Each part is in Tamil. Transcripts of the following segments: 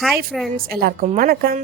ஹாய் ஃப்ரெண்ட்ஸ், எல்லாருக்கும் வணக்கம்.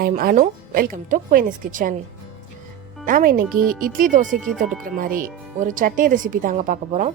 I am Anu. Welcome to Queenie's kitchen. நாம் இன்றைக்கி இட்லி தோசைக்கு தொட்டுக்கிற மாதிரி ஒரு சட்னி ரெசிபி தாங்க பார்க்க போகிறோம்.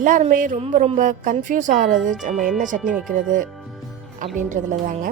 எல்லாருமே ரொம்ப கன்ஃபியூஸ் ஆகிறது நம்ம என்ன சட்னி வைக்கிறது அப்படின்றதுல தாங்க.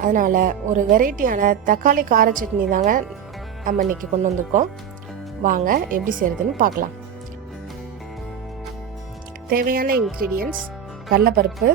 அதனால் ஒரு வெரைட்டியான தக்காளி கார சட்னி தாங்க நம்ம இன்றைக்கி கொண்டு வந்திருக்கோம். வாங்க எப்படி செய்கிறதுன்னு பார்க்கலாம். தேவையான இன்க்ரீடியன்ட்ஸ்: கடலைப்பருப்பு,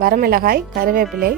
வரமிளகாய், கருவேப்பிலை,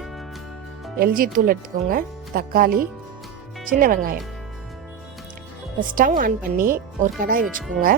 எல்ஜி தூள் எடுத்துக்கோங்க, தக்காளி, சின்ன வெங்காயம். இப்போ ஸ்டவ் ஆன் பண்ணி ஒரு கடாய் வச்சுக்கோங்க.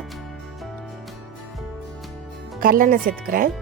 கடலெண்ணெய் சேர்த்துக்கிறேன்.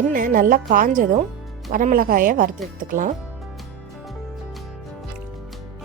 எண்ணெய் நல்லா காஞ்சதும் வரமிளகாயை வறுத்து எடுத்துக்கலாம்.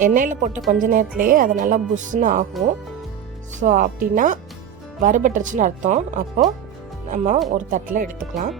எண்ணெயில் போட்ட கொஞ்ச நேரத்துலேயே அது நல்லா புஷ்ஷுன்னு ஆகும். ஸோ அப்படின்னா வறுபட்டுருச்சுன்னு அர்த்தம். அப்போது நம்ம ஒரு தட்டில் எடுத்துக்கலாம்.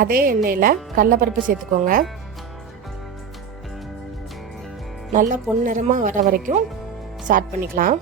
அதே எண்ணெயில் கடலைப்பருப்பு சேர்த்துக்கோங்க. நல்லா பொன்னிறமாக வர வரைக்கும் ஸ்டார்ட் பண்ணிக்கலாம்.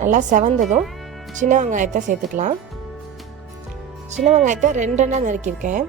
நல்லா செவந்ததும் சின்ன வெங்காயத்தை சேர்த்துக்கலாம். சின்ன வெங்காயத்தை ரெண்டாக நறுக்கியிருக்கேன்.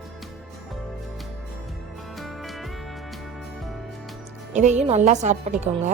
இதையும் நல்லா ஸ்டார்ட் பண்ணிக்கோங்க.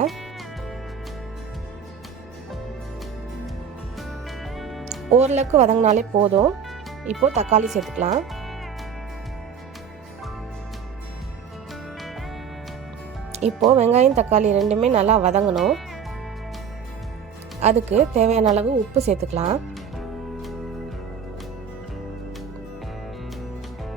ஓரளவுக்கு வதங்கினாலே போதும். இப்போ தக்காளி சேர்த்துக்கலாம். இப்போ வெங்காயம் தக்காளி ரெண்டுமே நல்லா வதங்கணும். அதுக்கு தேவையான அளவு உப்பு சேர்த்துக்கலாம்.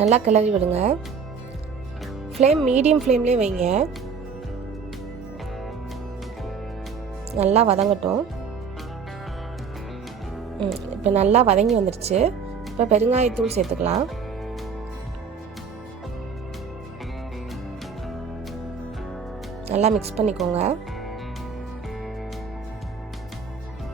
நல்லா கிளறி விடுங்க. ஃப்ளேம் மீடியம் ஃப்ளேம்லேயே வைங்க. நல்லா வதங்கட்டும். இப்போ நல்லா வதங்கி வந்துடுச்சு. இப்போ பெருங்காயத்தூள் சேர்த்துக்கலாம். நல்லா மிக்ஸ் பண்ணிக்கோங்க.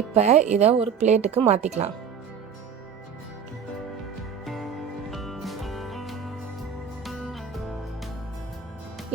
இப்போ இதை ஒரு பிளேட்டுக்கு மாற்றிக்கலாம்.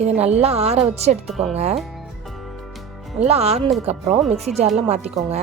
இதை நல்லா ஆற வச்சு எடுத்துக்கோங்க. நல்லா ஆறுனதுக்கப்புறம் மிக்ஸி ஜாரில் மாற்றிக்கோங்க.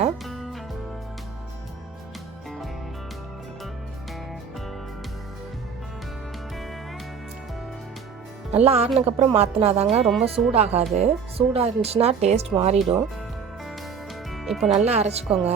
நல்லா ஆறுனதுக்கப்புறம் மாற்றினாதாங்க ரொம்ப சூடாகாது. சூடாக இருந்துச்சுன்னா டேஸ்ட் மாறிடும். இப்போ நல்லா அரைச்சிக்கோங்க.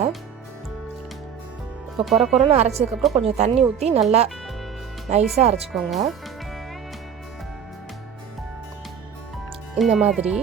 இப்போ குறைன்னு அரைச்சதுக்கப்புறம் கொஞ்சம் தண்ணி ஊற்றி நல்லா நைஸாக அரைச்சிக்கோங்க. இந்த மாதிரி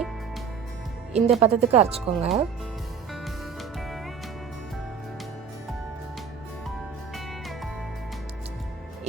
இந்த பதத்துக்கு அரைச்சிக்கோங்க.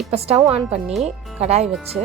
இப்போ ஸ்டவ் ஆன் பண்ணி கடாய் வச்சு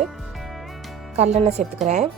கடலெண்ணெய் சேர்த்துக்கிறேன்.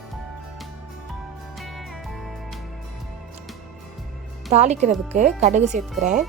தாளிக்கிறதுக்கு கடுகு சேர்த்துக்கிறேன்.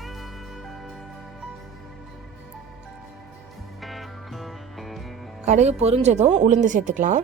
கடுகு பொரிஞ்சதும் உளுந்து சேர்த்துக்கலாம்.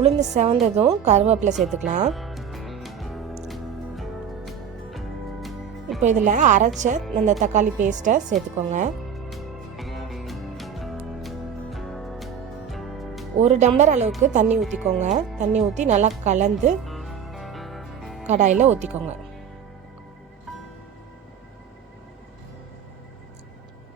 உளுந்து செவந்ததும் கருவேப்பிலை சேர்த்துக்கலாம். இப்போ இதில் அரைச்ச அந்த தக்காளி பேஸ்ட்டை சேர்த்துக்கோங்க. 1 டம்ளர் அளவுக்கு தண்ணி ஊற்றிக்கோங்க. தண்ணி ஊற்றி நல்லா கலந்து கடாயில் ஊற்றிக்கோங்க.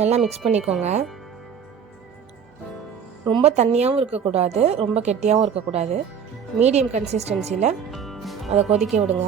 நல்லா மிக்ஸ் பண்ணிக்கோங்க. ரொம்ப தண்ணியாகவும் இருக்கக்கூடாது, ரொம்ப கெட்டியாகவும் இருக்கக்கூடாது. மீடியம் கன்சிஸ்டன்சியில் அதை கொதிக்க விடுங்க.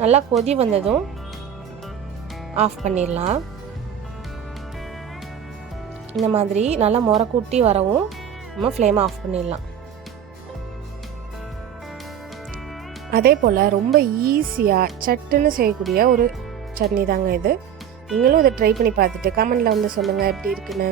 நல்லா கொதி வந்ததும் ஆஃப் பண்ணிடலாம். இந்த மாதிரி நல்லா முறை கூட்டி வரவும் நம்ம ஃப்ளேமை ஆஃப் பண்ணிடலாம். அதே போல் ரொம்ப ஈஸியாக சட்டுன்னு செய்யக்கூடிய ஒரு சட்னி தாங்க இது. நீங்களும் இதை ட்ரை பண்ணி பார்த்துட்டு கமெண்டில் வந்து சொல்லுங்கள் எப்படி இருக்குன்னு.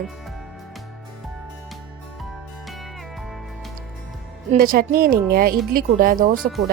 இந்த சட்னியை நீங்கள் இட்லி கூட தோசை கூட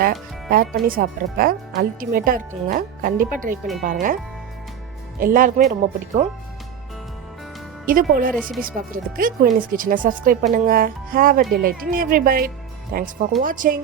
பேர் பண்ணி சாப்பிட்றப்ப அல்டிமேட்டாக இருக்குங்க. கண்டிப்பாக ட்ரை பண்ணி பாருங்கள், எல்லாருக்குமே ரொம்ப பிடிக்கும். இது போல் ரெசிபிஸ் பார்க்குறதுக்கு குயினிஸ் கிச்சனை சப்ஸ்கிரைப் பண்ணுங்கள். Have a delight in every byte. Thanks for வாட்சிங்.